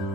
No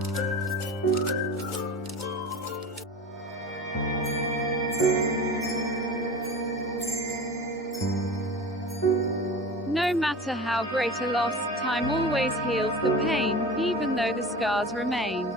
matter how great a loss, time always heals the pain, even though the scars remain.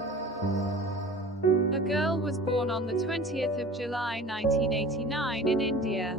A girl was born on the 20th of July 1989 in India.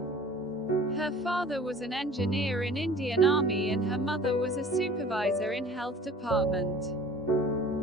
Her father was an engineer in Indian Army and her mother was a supervisor in health department.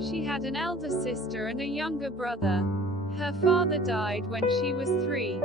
She had an elder sister and a younger brother. Her father died when she was 3.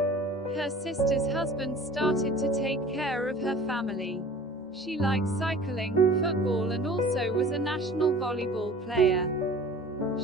Her sister's husband started to take care of her family. She liked cycling, football and also was a national volleyball player.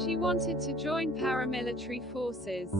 She wanted to join paramilitary forces.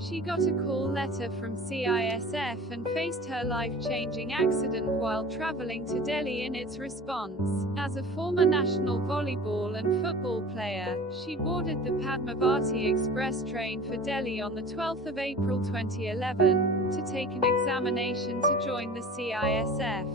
She got a call letter from CISF and faced her life-changing accident while traveling to Delhi. In its response, as a former national volleyball and football player, she boarded the Padmavati Express train for Delhi on the 12th of April 2011, to take an examination to join the CISF.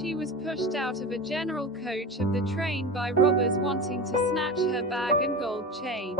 She was pushed out of a general coach of the train by robbers wanting to snatch her bag and gold chain.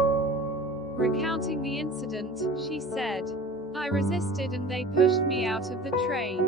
Recounting the incident, she said, "I resisted and they pushed me out of the train.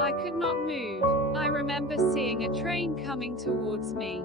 I could not move. I remember seeing a train coming towards me.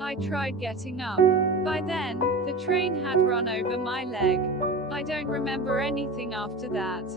I tried getting up. By then, the train had run over my leg. I don't remember anything after that."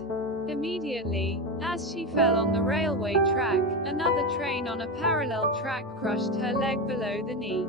Immediately, as she fell on the railway track, another train on a parallel track crushed her leg below the knee.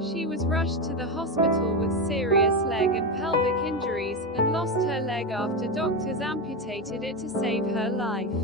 She was rushed to the hospital with serious leg and pelvic injuries, and lost her leg after doctors amputated it to save her life.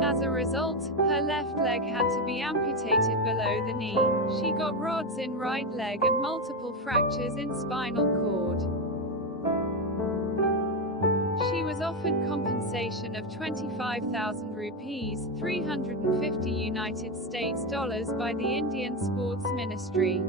As a result, her left leg had to be amputated below the knee. She got rods in right leg and multiple fractures in spinal cord. She was offered compensation of 25,000 rupees, $350 United States dollars by the Indian Sports Ministry.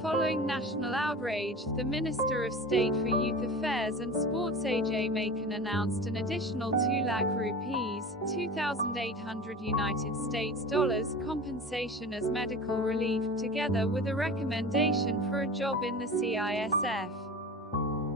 Following national outrage, the Minister of State for Youth Affairs and Sports Ajay Maken announced an additional 2 lakh rupees, $2,800 United States dollars compensation as medical relief, together with a recommendation for a job in the CISF.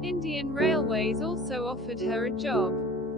Indian Railways also offered her a job.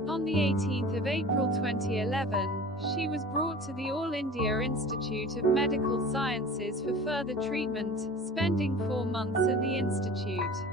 On the 18th of April 2011, she was brought to the All India Institute of Medical Sciences for further treatment, spending 4 months at the institute.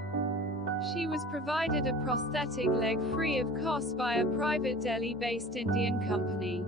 She was provided a prosthetic leg free of cost by a private Delhi-based Indian company.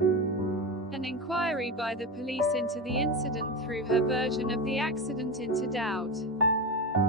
An inquiry by the police into the incident threw her version of the accident into doubt.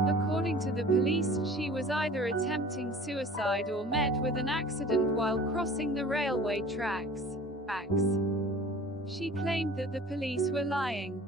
According to the police, she was either attempting suicide or met with an accident while crossing the railway tracks. She claimed that the police were lying.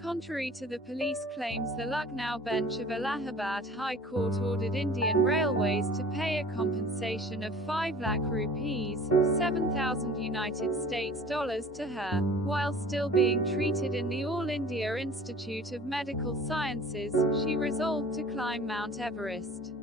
Contrary to the police claims, the Lucknow bench of Allahabad High Court ordered Indian Railways to pay a compensation of 5 lakh rupees, 7,000 United States dollars to her, while still being treated in the All India Institute of Medical Sciences. She resolved to climb Mount Everest.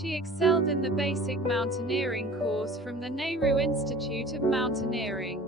She excelled in the basic mountaineering course from the Nehru Institute of Mountaineering.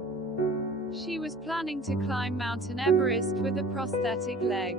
She was planning to climb Mount Everest with a prosthetic leg.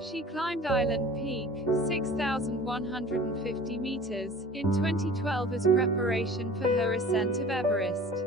She climbed Island Peak, 6,150 meters, in 2012 as preparation for her ascent of Everest.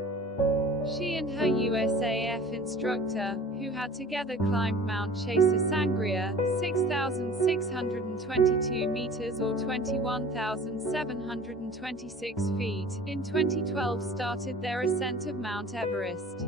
She and her USAF instructor, who had together climbed Mount Sangria, 6,622 meters or 21,726 feet, in 2012 started their ascent of Mount Everest.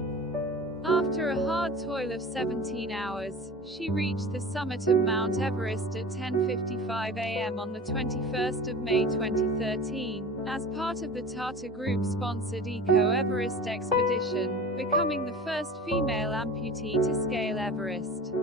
After a hard toil of 17 hours, she reached the summit of Mount Everest at 10:55 a.m. on the 21st of May 2013, as part of the Tata Group-sponsored Eco-Everest expedition, becoming the first female amputee to scale Everest.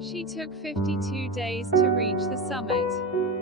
She took 52 days to reach the summit.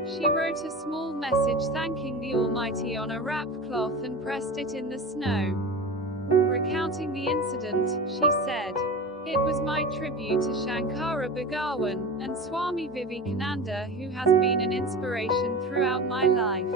She wrote a small message thanking the Almighty on a wrapped cloth and pressed it in the snow. Recounting the incident, she said, "It was my tribute to Shankara Bhagawan, and Swami Vivekananda, who has been an inspiration throughout my life."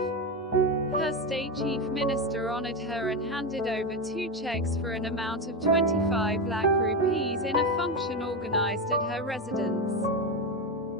Her state chief minister honored her and handed over 2 checks for an amount of 25 lakh rupees in a function organized at her residence.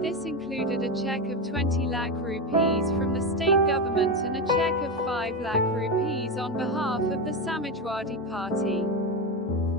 This included a check of 20 lakh rupees from the state government and a check of 5 lakh rupees on behalf of the Samajwadi Party.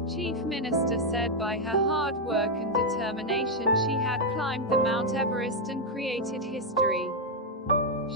Chief Minister said by her hard work and determination she had climbed the Mount Everest and created history.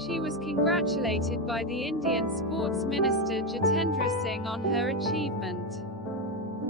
She was congratulated by the Indian Sports Minister Jitendra Singh on her achievement.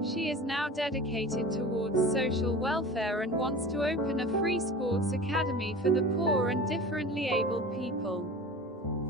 She is now dedicated towards social welfare and wants to open a free sports academy for the poor and differently abled people.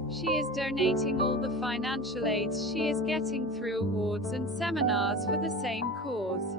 She is donating all the financial aids she is getting through awards and seminars for the same cause.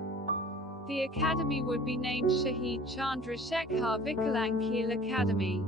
The academy would be named Shaheed Chandrasekhar Vikalankil Academy.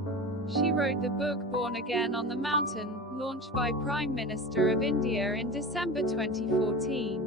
She wrote the book Born Again on the Mountain, launched by Prime Minister of India in December 2014.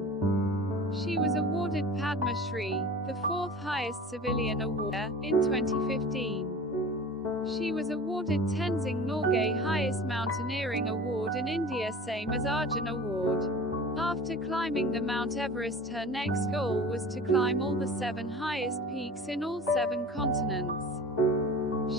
She was awarded Padma Shri, the fourth highest civilian award, in 2015. She was awarded Tenzing Norgay highest mountaineering award in India, same as Arjun Award. After climbing the Mount Everest, her next goal was to climb all the 7 highest peaks in all 7 continents.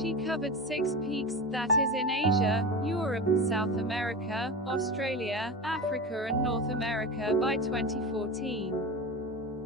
She covered 6 peaks, that is in Asia, Europe, South America, Australia, Africa and North America by 2014.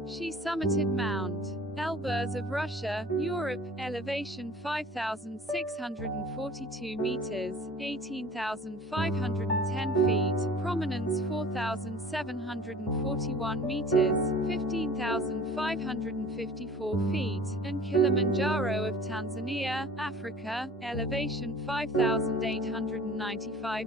She summited Mount Elbrus of Russia, Europe, elevation 5,642 meters, 18,510 feet, prominence 4,741 meters, 15,554 feet, and Kilimanjaro of Tanzania, Africa, elevation 5,895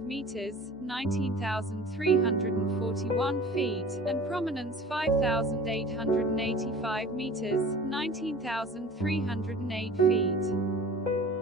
meters, 19,341 feet, and prominence 5,885 meters, 19,308 feet.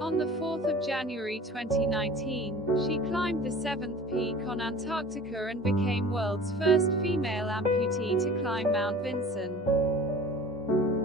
On the 4th of January 2019, she climbed the 7th peak on Antarctica and became world's first female amputee to climb Mount Vinson.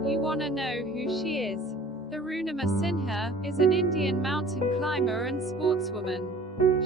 You wanna know who she is? Arunima Sinha is an Indian mountain climber and sportswoman.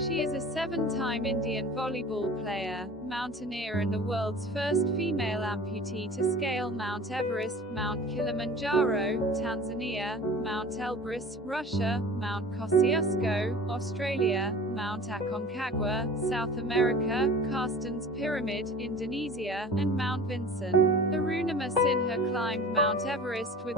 She is a 7-time Indian volleyball player, mountaineer and the world's first female amputee to scale Mount Everest, Mount Kilimanjaro, Tanzania, Mount Elbrus, Russia, Mount Kosciusko, Australia, Mount Aconcagua, South America, Carstensz Pyramid, Indonesia, and Mount Vinson. Arunima Sinha climbed Mount Everest with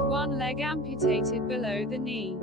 one leg amputated below the knee.